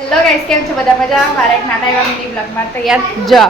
Hello guys, કેમ છો બધા? મજા? મારા એક નાના એવા મિની બ્લોગમાં તૈયાર જો આ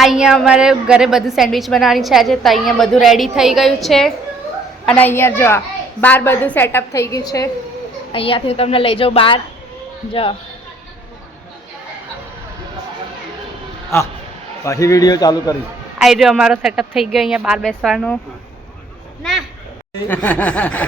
અહીંયા અમારે ઘરે બધું સેન્ડવિચ બનાવવાની છે આજે, તો અહીંયા બધું રેડી થઈ ગયું છે. અને અહીંયા જો બહાર બધું સેટઅપ થઈ ગયું છે. અહીંયાથી હું તમને લઈ જાઉં બહાર. જો હા, પાછી વિડીયો ચાલુ કરી. આઈ રહ્યો અમારો સેટઅપ થઈ ગયો અહીંયા બહાર બેસવાનો. ના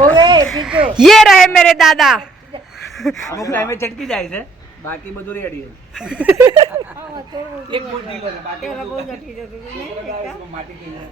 ઓએ બીજો યે રહે મેરે દાદા. અમુક ટાઈમે ચટકી જાય છે, બાકી બધું રેડી છે. એક બોલ દી લે બાકી બધું બહુ જટી જતું છે. માટી થઈ જાય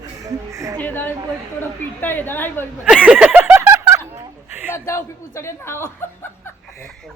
જે દાડે કોઈ થોડો પીટા એ દાડે બોલ બધા ઉભી પૂછડે ના આવો.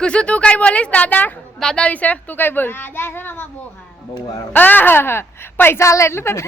કુસુ તું કઈ બોલીશ દાદા? દાદા વિશે તું કઈ બોલ? દાદા છે ને અમાર બહુ હારા. બહુ હા પૈસા લે એટલે તને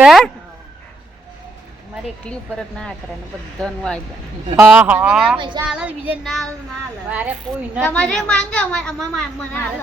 હે મારે એકલી ઉપર જ ના કરે ને બધાનું આવી હા હા પૈસા આલે બીજે ના આલે ના આલે મારે કોઈ ના તમારે માંગે અમાર મને આલે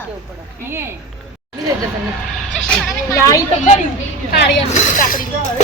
લાઈ તો ખરી કાળિયા કાકડી તો હવે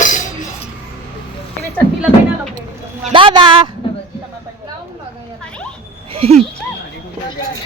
એને ચટણી લગાઈ ના લો દાદા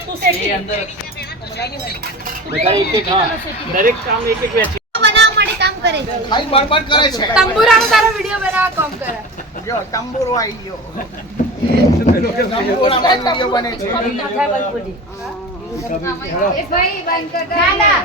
તું સેટી અંદર બધા એક હા દરેક કામ એક વેચી બનાવવા માટે કામ કરે છે. ભાઈ બળબડ કરે છે. તંબુરાનો તારો વિડિયો બનાવવા કામ કરે. જો તંબુરો આવી ગયો. તંબુરામાં વિડિયો બને છે. એ ભાઈ બંધ કર દે. દાદા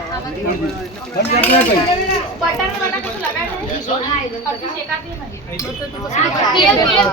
બટન વાળા કશું લગાડો. અડધી શેકાતી નથી.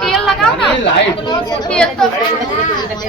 તેલ લગાવો ને. તેલ તો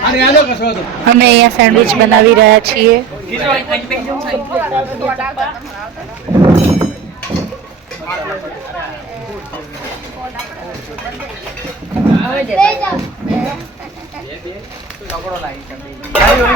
અરે આલો કશો તો અમે અહીંયા સેન્ડવિચ બનાવી રહ્યા છીએ.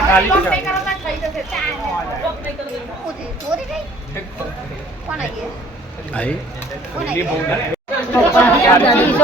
ખાલી કોણ આવી આઈ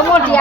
મોટી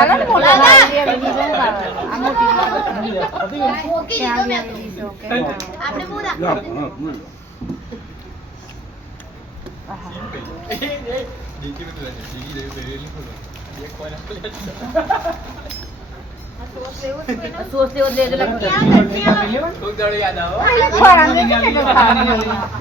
આલે ને મોટા આપણે બોલા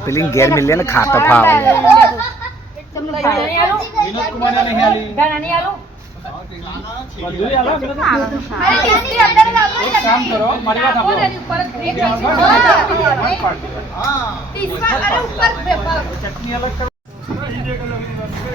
પેલી ઘેર મિલે ને ખાતા ફાવ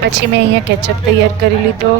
પછી મેં અહીંયા કેચઅપ તૈયાર કરી લીધો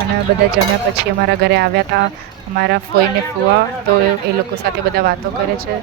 અને બધા જમ્યા પછી અમારા ઘરે આવ્યા હતા અમારા ફોઈ ને ફુવા, તો એ લોકો સાથે બધા વાતો કરે છે.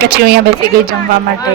પછી અહીંયા બેસી ગઈ જમવા માટે.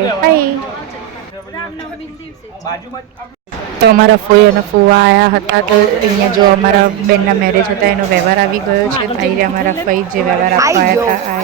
તો અમારા ફોઈ અને ફુવા આવ્યા હતા, તો અહીંયા જો અમારા બેનના મેરેજ હતા એનો વ્યવહાર આવી ગયો છે. તાઈ અમારા ફઈ જે વ્યવહાર આપવા આવ્યા હતા આ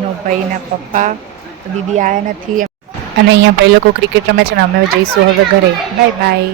એનો ભાઈના પપ્પા, તો દીદી આવ્યા નથી. અને અહીંયા ભાઈ લોકો ક્રિકેટ રમે છે ને અમે જઈશું હવે ઘરે. Bye bye.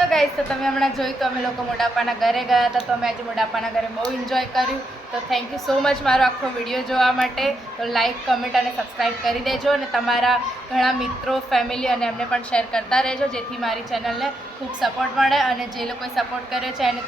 તો ગાઈસ, તો તમે હમણાં જોયું તો અમે લોકો મોટાપાના ઘરે ગયા હતા, તો અમે આજે મોટાપાના ઘરે બહુ એન્જોય કર્યું. તો થેન્ક યુ સો મચ મારો આખો વિડીયો જોવા માટે. તો લાઇક, કમેન્ટ અને સબસ્ક્રાઈબ કરી દેજો અને તમારા ઘણા મિત્રો, ફેમિલી અને એમને પણ શેર કરતા રહેજો, જેથી મારી ચેનલને ખૂબ સપોર્ટ મળે. અને જે લોકોએ સપોર્ટ કર્યો છે એને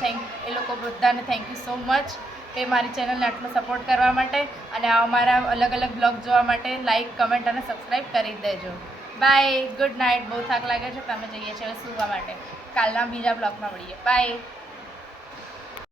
એ લોકો બધાને થેન્ક યુ સો મચ કે મારી ચેનલને આટલો સપોર્ટ કરવા માટે. અને અમારા અલગ અલગ બ્લોગ જોવા માટે લાઇક, કમેન્ટ અને સબસ્ક્રાઈબ કરી દેજો. Bye, good night. બહુ થાક લાગે છે તો અમે જઈએ છીએ સુવા માટે. કાલના બીજા બ્લોગમાં મળીએ. બાય.